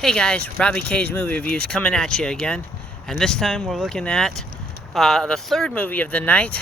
Hey guys, Robbie K's Movie Reviews coming at you again. And this time we're looking at the third movie of the night,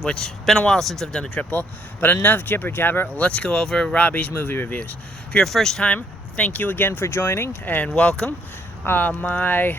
which has been a while since I've done a triple. But enough jibber jabber, let's go over Robbie's movie reviews. If you're a first time, thank you again for joining and welcome. My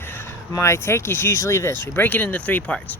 take is usually this. We break it into three parts.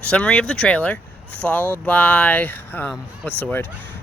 Summary of the trailer, followed by,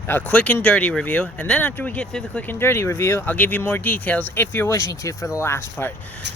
a quick and dirty review, and then after we get through the quick and dirty review, I'll give you more details if you're wishing to for the last part.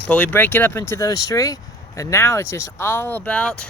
But we break it up into those three, and now it's just all about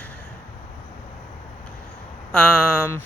kind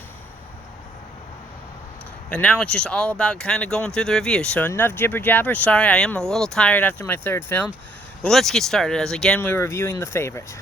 of going through the review. So enough jibber jabber. Sorry, I am a little tired after my third film. But let's get started, as again we're reviewing The Favorite.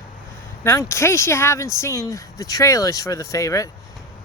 Now, in case you haven't seen the trailers for The Favorite,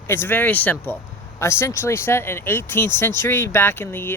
it's very simple. Essentially set in 18th century, back in the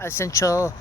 essential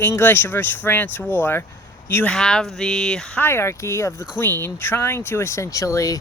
English versus France war, you have the hierarchy of the queen trying to essentially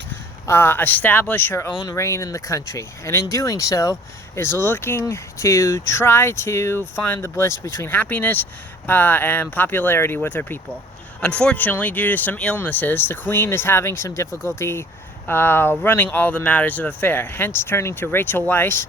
establish her own reign in the country. And in doing so, is looking to try to find the bliss between happiness and popularity with her people. Unfortunately, due to some illnesses, the queen is having some difficulty running all the matters of affair, hence turning to Rachel Weisz,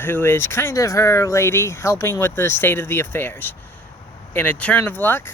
who is kind of her lady, helping with the state of the affairs. In a turn of luck,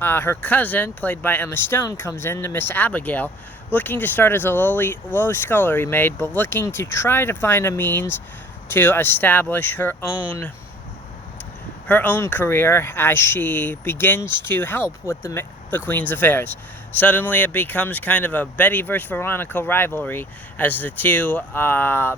her cousin, played by Emma Stone, comes in to Miss Abigail, looking to start as a low scullery maid, but looking to try to find a means to establish her own career as she begins to help with the Queen's affairs. Suddenly it becomes kind of a Betty versus Veronica rivalry as the two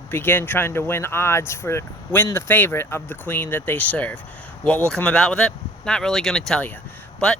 begin trying to win the favorite of the Queen that they serve. What will come about with it? Not really going to tell you. But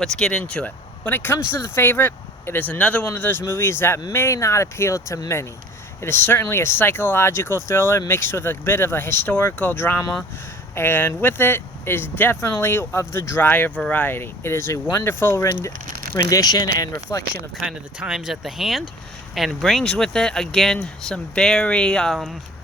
let's get into it. When it comes to The Favorite, it is another one of those movies that may not appeal to many. It is certainly a psychological thriller mixed with a bit of a historical drama, and with it is definitely of the drier variety. It is a wonderful rendition and reflection of kind of the times at the hand, and brings with it, again, some very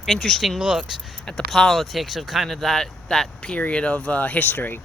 interesting looks at the politics of kind of that period of history.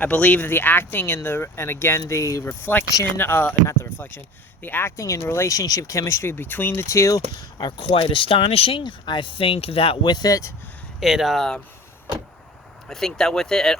I believe the acting and the acting and relationship chemistry between the two are quite astonishing. I think that with it, it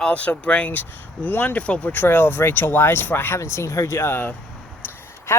also brings wonderful portrayal of Rachel Weisz. For I have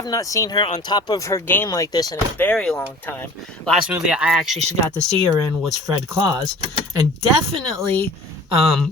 not seen her on top of her game like this in a very long time. Last movie I actually got to see her in was Fred Claus, and definitely a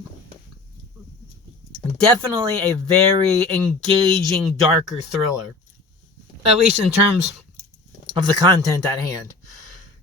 very engaging, darker thriller, at least in terms of the content at hand.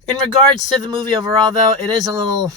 In regards to the movie overall, though, it is a little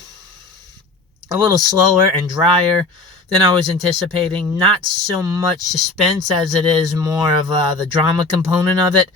slower and drier than I was anticipating. Not so much suspense as it is more of the drama component of it,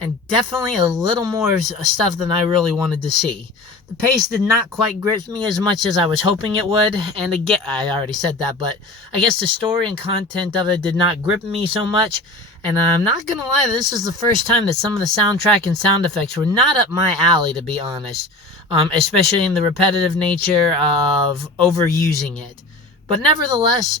and definitely a little more stuff than I really wanted to see. The pace did not quite grip me as much as I was hoping it would, and again, I already said that, but I guess the story and content of it did not grip me so much. And I'm not gonna lie, this is the first time that some of the soundtrack and sound effects were not up my alley, to be honest. Especially in the repetitive nature of overusing it. But nevertheless,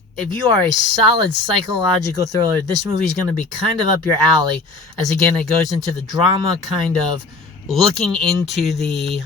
if you are a solid psychological thriller, this movie is going to be kind of up your alley, as again it goes into the drama, kind of looking into the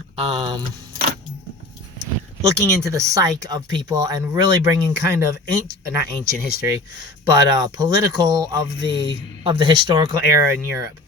psyche of people, and really bringing kind of not ancient history, but political of the historical era in Europe.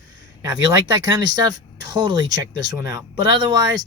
Now, if you like that kind of stuff, totally check this one out. But otherwise,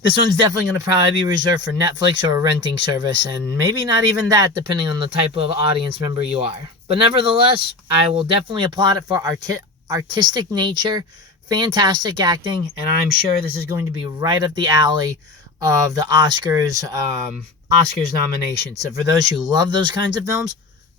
this one's definitely going to probably be reserved for Netflix or a renting service, and maybe not even that, depending on the type of audience member you are. But nevertheless, I will definitely applaud it for artistic nature, fantastic acting, and I'm sure this is going to be right up the alley of the Oscars nomination. So for those who love those kinds of films,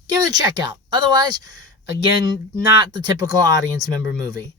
give it a check out. Otherwise, again, not the typical audience member movie.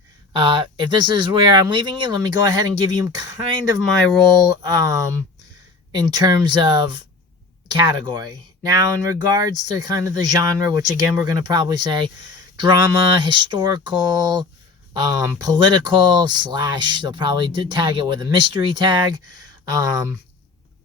If this is where I'm leaving you, let me go ahead and give you kind of my role in terms of category. Now, in regards to kind of the genre, which again we're going to probably say drama, historical, political / they'll probably tag it with a mystery tag.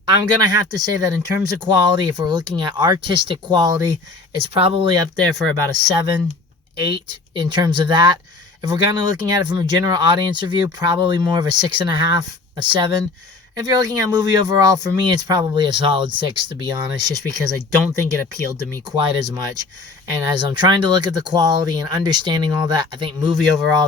I'm going to have to say that in terms of quality, if we're looking at artistic quality, it's probably up there for about a 7, 8 in terms of that. If we're kind of looking at it from a general audience review, probably more of a 6.5, a 7. If you're looking at movie overall, for me, it's probably a solid 6, to be honest, just because I don't think it appealed to me quite as much. And as I'm trying to look at the quality and understanding all that, I think movie overall,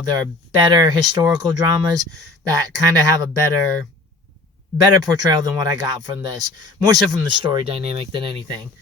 there are better historical dramas that kind of have a better portrayal than what I got from this. More so from the story dynamic than anything.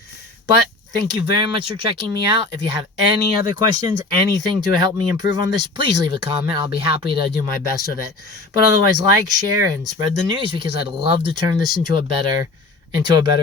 But thank you very much for checking me out. If you have any other questions, anything to help me improve on this, please leave a comment. I'll be happy to do my best with it. But otherwise, like, share, and spread the news, because I'd love to turn this into a better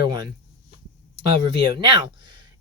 one review. Now,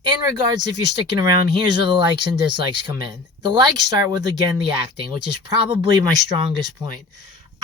in regards, if you're sticking around, here's where the likes and dislikes come in. The likes start with, again, the acting, which is probably my strongest point.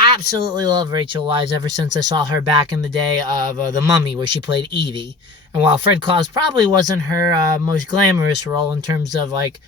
Absolutely love Rachel Weisz ever since I saw her back in the day of The Mummy, where she played Evie. And while Fred Claus probably wasn't her most glamorous role in terms of, like,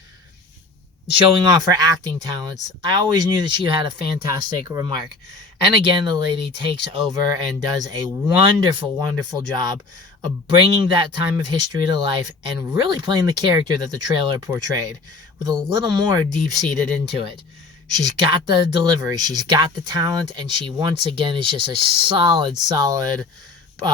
showing off her acting talents, I always knew that she had a fantastic remark. And again, the lady takes over and does a wonderful, wonderful job of bringing that time of history to life and really playing the character that the trailer portrayed, with a little more deep-seated into it. She's got the delivery, she's got the talent, and she, once again, is just a solid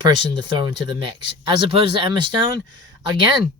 person to throw into the mix. As opposed to Emma Stone, again,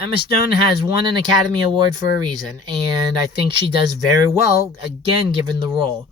Emma Stone has won an Academy Award for a reason, and I think she does very well, again, given the role.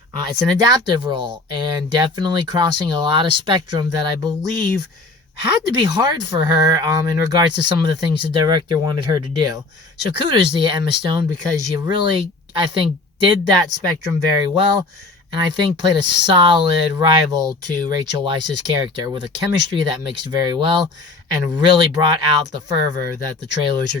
It's an adaptive role, and definitely crossing a lot of spectrum that I believe had to be hard for her in regards to some of the things the director wanted her to do. So kudos to you, Emma Stone, because you really, I think, did that spectrum very well, and I think played a solid rival to Rachel Weisz's character with a chemistry that mixed very well and really brought out the fervor that the trailers are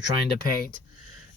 trying to paint.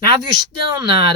Now, if you're still not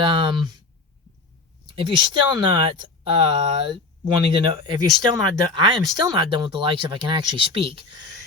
wanting to know, if you're still not done, I am still not done with the likes if I can actually speak.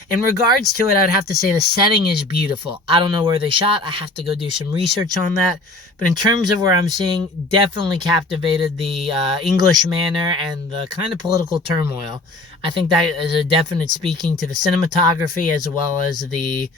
In regards to it, I'd have to say the setting is beautiful. I don't know where they shot. I have to go do some research on that. But in terms of where I'm seeing, definitely captivated the English manner and the kind of political turmoil. I think that is a definite speaking to the cinematography as well as the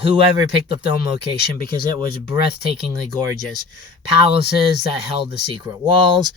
whoever picked the film location, because it was breathtakingly gorgeous. Palaces that held the secret walls,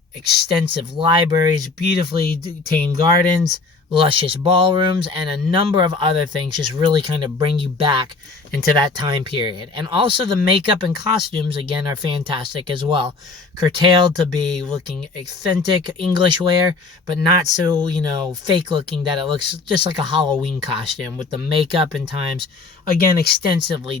extensive libraries, beautifully tamed gardens, luscious ballrooms, and a number of other things just really kind of bring you back into that time period. And also the makeup and costumes, again, are fantastic as well. Curtailed to be looking authentic English wear, but not so, fake looking that it looks just like a Halloween costume, with the makeup and times, again, extensively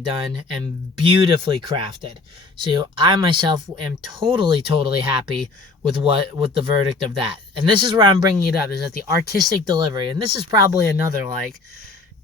done and beautifully crafted. So I myself am totally happy with the verdict of that. And this is where I'm bringing it up, is that the artistic delivery, and this is probably another,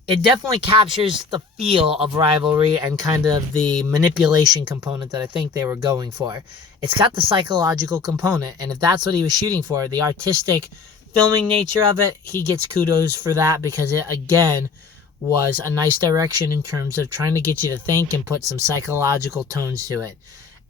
it definitely captures the feel of Rivalry and kind of the manipulation component that I think they were going for. It's got the psychological component, and if that's what he was shooting for, the artistic filming nature of it, he gets kudos for that, because it, again, was a nice direction in terms of trying to get you to think and put some psychological tones to it.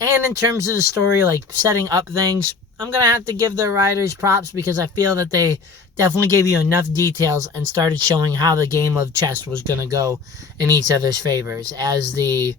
And in terms of the story, setting up things, I'm going to have to give the writers props, because I feel that they definitely gave you enough details and started showing how the game of chess was going to go in each other's favors as the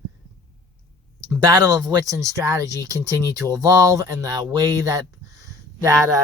battle of wits and strategy continued to evolve, and the way that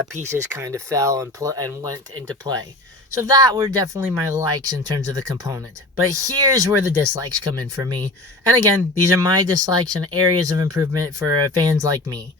pieces kind of fell and went into play. So that were definitely my likes in terms of the component. But here's where the dislikes come in for me. And again, these are my dislikes and areas of improvement for fans like me.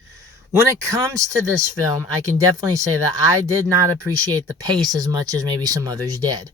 When it comes to this film, I can definitely say that I did not appreciate the pace as much as maybe some others did.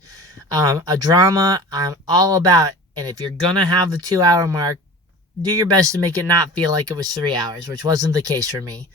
A drama, I'm all about, and if you're going to have the 2-hour mark, do your best to make it not feel like it was 3 hours, which wasn't the case for me.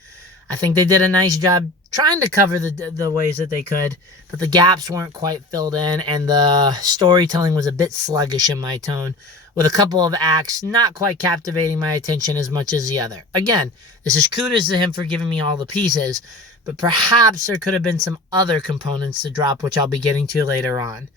I think they did a nice job trying to cover the ways that they could, but the gaps weren't quite filled in, and the storytelling was a bit sluggish in my tone, with a couple of acts not quite captivating my attention as much as the other. Again, this is kudos to him for giving me all the pieces, but perhaps there could have been some other components to drop, which I'll be getting to later on.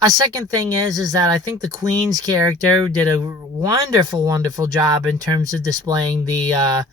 A second thing is that I think the Queen's character did a wonderful job in terms of displaying the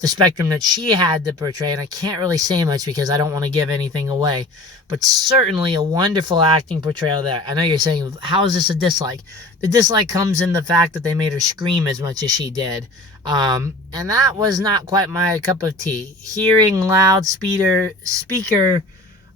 the spectrum that she had to portray, and I can't really say much because I don't want to give anything away, but certainly a wonderful acting portrayal there. I know you're saying, how is this a dislike? The dislike comes in the fact that they made her scream as much as she did, and that was not quite my cup of tea. Hearing loud speaker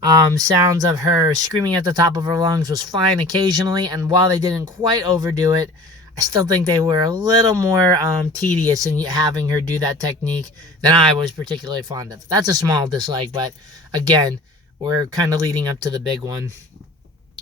sounds of her screaming at the top of her lungs was fine occasionally, and while they didn't quite overdo it, I still think they were a little more tedious in having her do that technique than I was particularly fond of. That's a small dislike, but again, we're kind of leading up to the big one.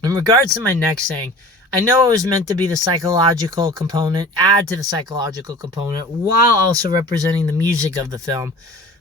In regards to my next thing, I know it was meant to be the psychological component, add to the psychological component, while also representing the music of the film.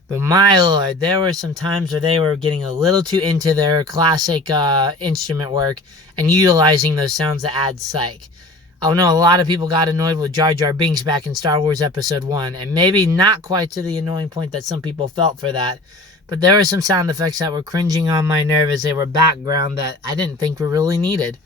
But my lord, there were some times where they were getting a little too into their classic instrument work and utilizing those sounds to add psych. I know a lot of people got annoyed with Jar Jar Binks back in Star Wars Episode 1, and maybe not quite to the annoying point that some people felt for that, but there were some sound effects that were cringing on my nerve as they were background that I didn't think were really needed.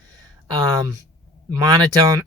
Monotone,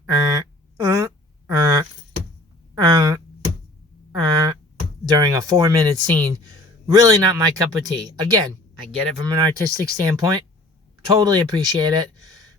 during a 4-minute scene, really not my cup of tea. Again, I get it from an artistic standpoint, totally appreciate it,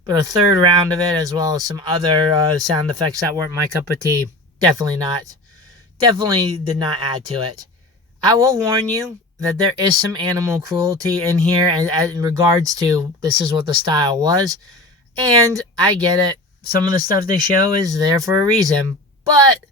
but a third round of it, as well as some other sound effects that weren't my cup of tea, definitely did not add to it. I will warn you that there is some animal cruelty in here in regards to this is what the style was, and I get it. Some of the stuff they show is there for a reason, but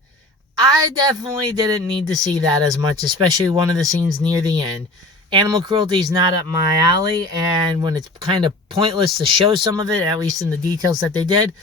I definitely didn't need to see that as much, especially one of the scenes near the end. Animal cruelty is not up my alley, and when it's kind of pointless to show some of it, at least in the details that they did,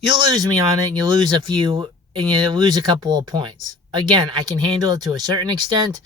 you lose me on it, and you lose a couple of points. Again, I can handle it to a certain extent,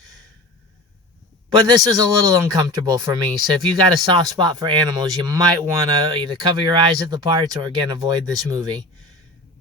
but this is a little uncomfortable for me, so if you got a soft spot for animals, you might want to either cover your eyes at the parts or, again, avoid this movie.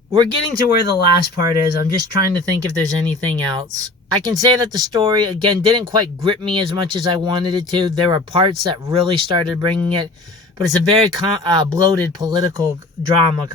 We're getting to where the last part is. I'm just trying to think if there's anything else. I can say that the story, again, didn't quite grip me as much as I wanted it to. There were parts that really started bringing it, but it's a very bloated political drama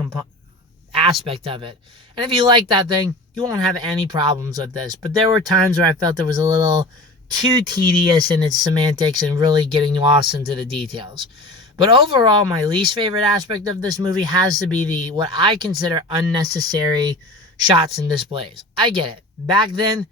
aspect of it. And if you like that thing, you won't have any problems with this. But there were times where I felt it was a little too tedious in its semantics and really getting lost into the details. But overall, my least favorite aspect of this movie has to be what I consider unnecessary shots and displays. I get it. Back then,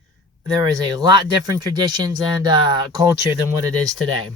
there was a lot different traditions and culture than what it is today.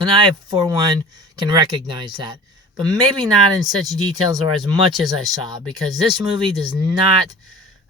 And I, for one, can recognize that. But maybe not in such details or as much as I saw, because this movie does not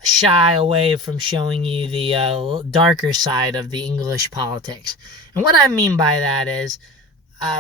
shy away from showing you the darker side of the English politics. And what I mean by that is,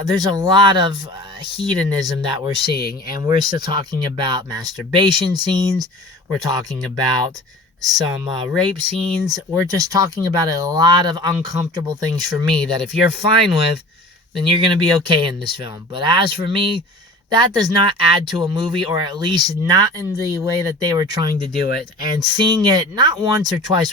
there's a lot of hedonism that we're seeing, and we're still talking about masturbation scenes, we're talking about some rape scenes, we're just talking about a lot of uncomfortable things for me that if you're fine with, then you're going to be okay in this film. But as for me, that does not add to a movie, or at least not in the way that they were trying to do it. And seeing it not once or twice,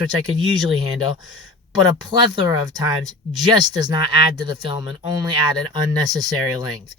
which I could usually handle, but a plethora of times just does not add to the film and only add an unnecessary length.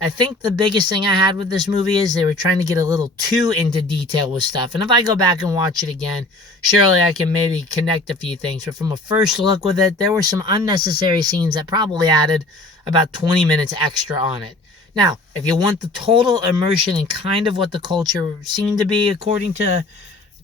I think the biggest thing I had with this movie is they were trying to get a little too into detail with stuff. And if I go back and watch it again, surely I can maybe connect a few things. But from a first look with it, there were some unnecessary scenes that probably added about 20 minutes extra on it. Now, if you want the total immersion and kind of what the culture seemed to be according to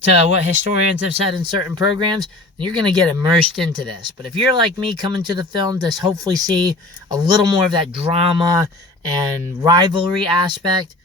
what historians have said in certain programs, then you're going to get immersed into this. But if you're like me, coming to the film to hopefully see a little more of that drama and rivalry aspect,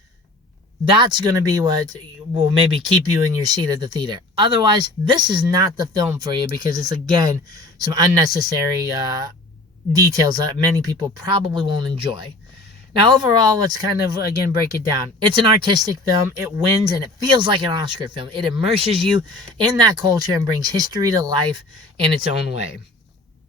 that's going to be what will maybe keep you in your seat at the theater. Otherwise, this is not the film for you, because it's, again, some unnecessary details that many people probably won't enjoy. Now, overall, let's kind of, again, break it down. It's an artistic film. It wins, and it feels like an Oscar film. It immerses you in that culture and brings history to life in its own way.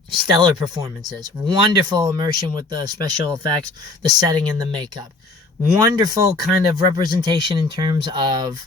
Stellar performances. Wonderful immersion with the special effects, the setting, and the makeup. Wonderful kind of representation in terms of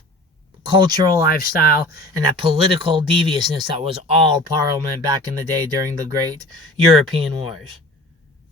cultural lifestyle and that political deviousness that was all Parliament back in the day during the great European wars.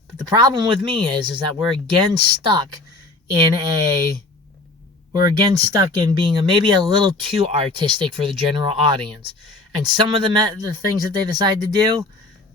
But the problem with me is that we're again stuck in being maybe a little too artistic for the general audience. And some of the things that they decide to do,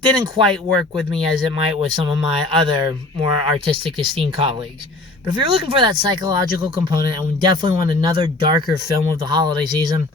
didn't quite work with me as it might with some of my other more artistic esteemed colleagues. But if you're looking for that psychological component and we definitely want another darker film of the holiday season,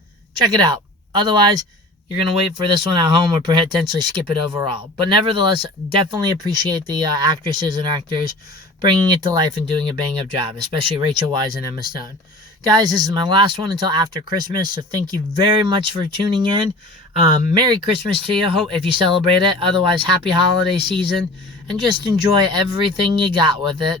check it out. Otherwise, you're going to wait for this one at home or potentially skip it overall. But nevertheless, definitely appreciate the actresses and actors bringing it to life and doing a bang-up job, especially Rachel Weisz and Emma Stone. Guys, this is my last one until after Christmas, so thank you very much for tuning in. Merry Christmas to you, hope if you celebrate it. Otherwise, happy holiday season, and just enjoy everything you got with it.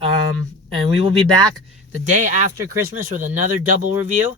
And we will be back the day after Christmas with another double review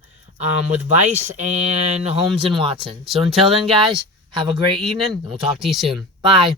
with Vice and Holmes and Watson. So until then, guys, have a great evening, and we'll talk to you soon. Bye.